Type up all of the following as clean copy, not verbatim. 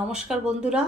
নমস্কার বন্ধুরা,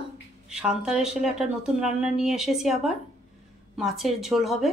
শান্তার এসেলে একটা নতুন রান্না নিয়ে এসেছি। আবার মাছের ঝোল হবে।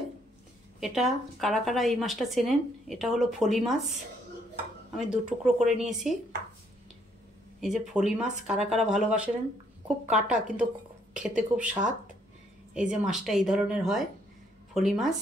এটা কারা কারা এই মাছটা চেনেন? এটা হলো ফলি মাছ। আমি দু টুকরো করে নিয়েছি। এই যে ফলি মাছ, কারা কারা ভালোবাসেন? খুব কাটা কিন্তু খেতে খুব স্বাদ। এই যে মাছটা এই ধরনের হয়, ফলি মাছ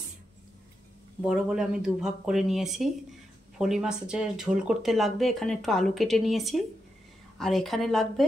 বড় বলে আমি দুভাগ করে নিয়েছি। ফলি মাছ যে ঝোল করতে লাগবে, এখানে একটু আলু কেটে নিয়েছি, আর এখানে লাগবে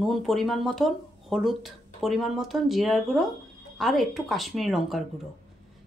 নুন পরিমাণ মতন, হলুদ পরিমাণ মতন, জিরার গুঁড়ো আর একটু কাশ্মীরি লঙ্কার গুঁড়ো।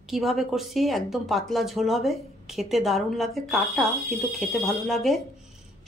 কিভাবে করছি, একদম পাতলা ঝোল হবে, খেতে দারুণ লাগে। কাটা কিন্তু খেতে ভালো লাগে।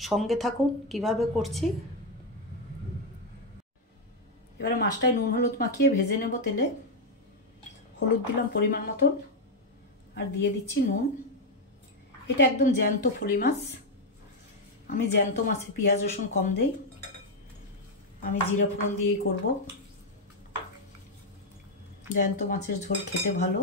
সঙ্গে থাকুন কিভাবে করছি। এবারে মাছটায় নুন হলুদ মাখিয়ে ভেজে নেব তেলে। হলুদ দিলাম পরিমাণ মতন, আর দিয়ে দিচ্ছি নুন। এটা একদম জ্যান্ত ফলি মাছ। আমি জ্যান্ত মাছে পেঁয়াজ রসুন কম দেই। আমি জিরা ফোড়ন দিয়েই করব। জ্যান্ত মাছের ঝোল খেতে ভালো।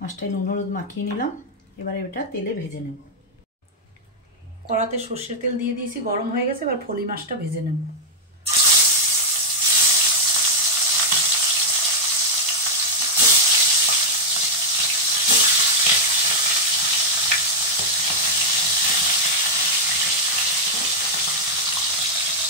মাছটায় নুন হলুদ মাখিয়ে নিলাম। এবারে এটা তেলে ভেজে নেব। কড়াতে সর্ষের তেল দিয়ে দিয়েছি, গরম হয়ে গেছে। এবার ফলি মাছটা ভেজে নেব।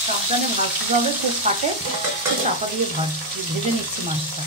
সাবধানে ভাজতে হবে, খুব ফাটে। চাপা দিয়ে ভেজে নিচ্ছি মাছটা।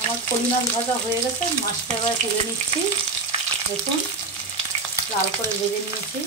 আমার ফলি মাছ ভাজা হয়ে গেছে। মাছটা এবার তুলে নিচ্ছি। দেখুন লাল করে ভেজে নিয়েছি।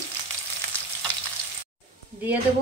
দিয়ে দেব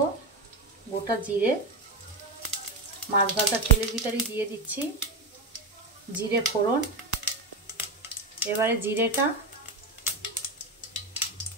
গোটা জিরে। মাছ ভাজার তেলের ভিতরেই দিয়ে দিচ্ছি জিরে ফোড়ন। এবারে জিরেটা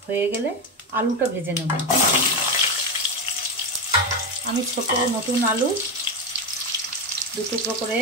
হয়ে গেলে আলুটা ভেজে নেব। আমি ছোট নতুন আলু দু টুকরো করে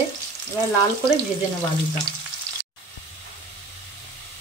এবার লাল করে ভেজে নেব আলুটা।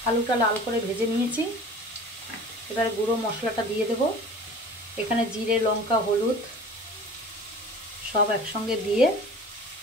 আলুটা লাল করে ভেজে নিয়েছি। এবারে গুঁড়ো মশলাটা দিয়ে দেব। এখানে জিরে লঙ্কা হলুদ সব একসঙ্গে দিয়ে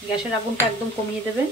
গ্যাসের আগুনটা একদম কমিয়ে দেবেন।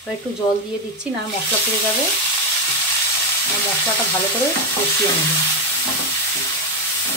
এবার একটু জল দিয়ে দিচ্ছি, না মশলা পুড়ে যাবে। মশলাটা ভালো করে কষিয়ে নেব।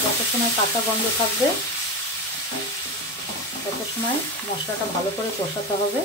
যত সময় কাঁচা গন্ধ থাকবে তত সময় মশলাটা ভালো করে কষাতে হবে।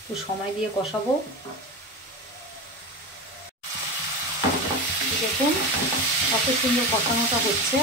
একটু সময় দিয়ে কষাবো। দেখুন কত সুন্দর কষানোটা হচ্ছে।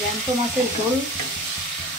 জ্যান্ত মাছের ঝোল,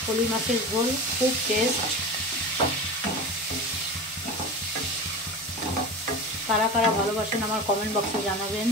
ফলি মাছের ঝোল খুব টেস্ট। কারা কারা ভালোবাসেন আমার কমেন্ট বক্সে জানাবেন।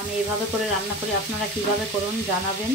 আমি এভাবে করে রান্না করি, আপনারা কিভাবে করুন জানাবেন।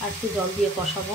আর একটু জল দিয়ে কষাবো।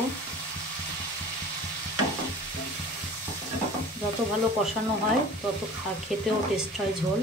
যত ভালো কষানো হয় তত খেতেও টেস্ট হয় ঝোল।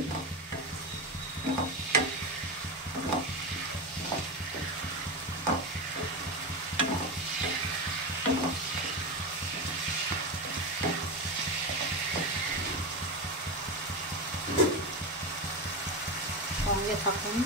সঙ্গে থাকুন।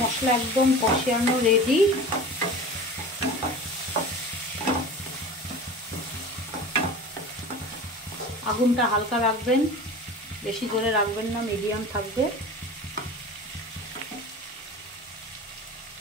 মশলা একদম কষানো রেডি। আগুনটা হালকা রাখবেন, বেশি জোরে রাখবেন না, মিডিয়াম থাকবে।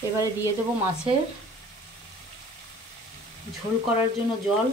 এবারে দিয়ে দেব মাছের ঝোল করার জন্য জল।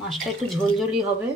মাছটা একটু ঝোলঝোলি হবে,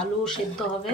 আলু সেদ্ধ হবে।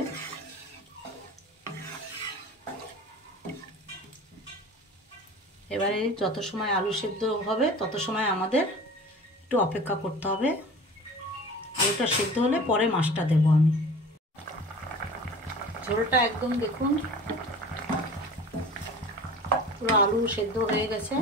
এবারে যত সময় আলু সেদ্ধ হবে তত সময় আমাদের একটু অপেক্ষা করতে হবে। আলুটা সেদ্ধ হলে পরে মাছটা দেব আমি। ঝোলটা একদম দেখুন পুরো আলু সেদ্ধ হয়ে গেছে।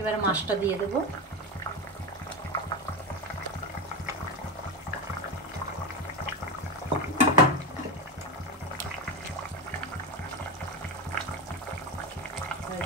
এবারে মাছটা দিয়ে দেব।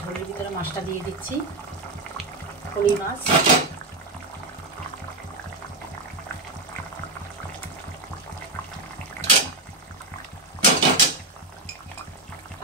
ঝোলের ভিতরে মাছটা দিয়ে দিচ্ছি, ফলি মাছ।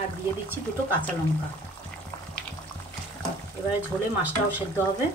আর দিয়ে দিচ্ছি দুটো কাঁচা লঙ্কা। এবারে ঝোলে মাছটাও সেদ্ধ হবে।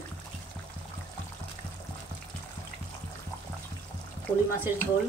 ফলি মাছের ঝোল।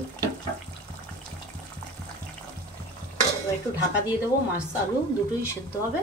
এবার একটু ঢাকা দিয়ে দেবো, মাছ আলু দুটোই সেদ্ধ হবে,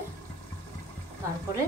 তারপরে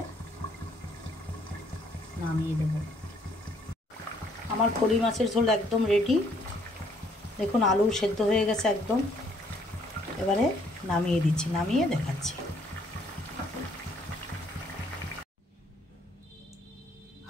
নামিয়ে দেব। আমার ফলি মাছের ঝোল একদম রেডি। দেখুন আলু সেদ্ধ হয়ে গেছে একদম। এবারে নামিয়ে দিচ্ছি, নামিয়ে দেখাচ্ছি।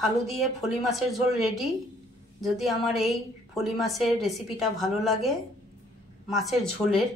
আলু দিয়ে ফলি মাছের ঝোল রেডি। যদি আমার এই ফলি মাছের রেসিপিটা ভালো লাগে, মাছের ঝোলের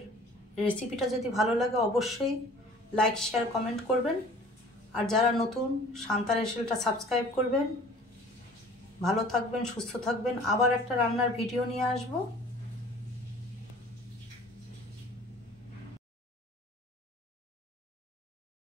রেসিপিটা যদি ভালো লাগে, অবশ্যই লাইক শেয়ার কমেন্ট করবেন। আর যারা নতুন, শান্তা রেসেলটা সাবস্ক্রাইব করবেন। ভালো থাকবেন, সুস্থ থাকবেন। আবার একটা রান্নার ভিডিও নিয়ে আসবো।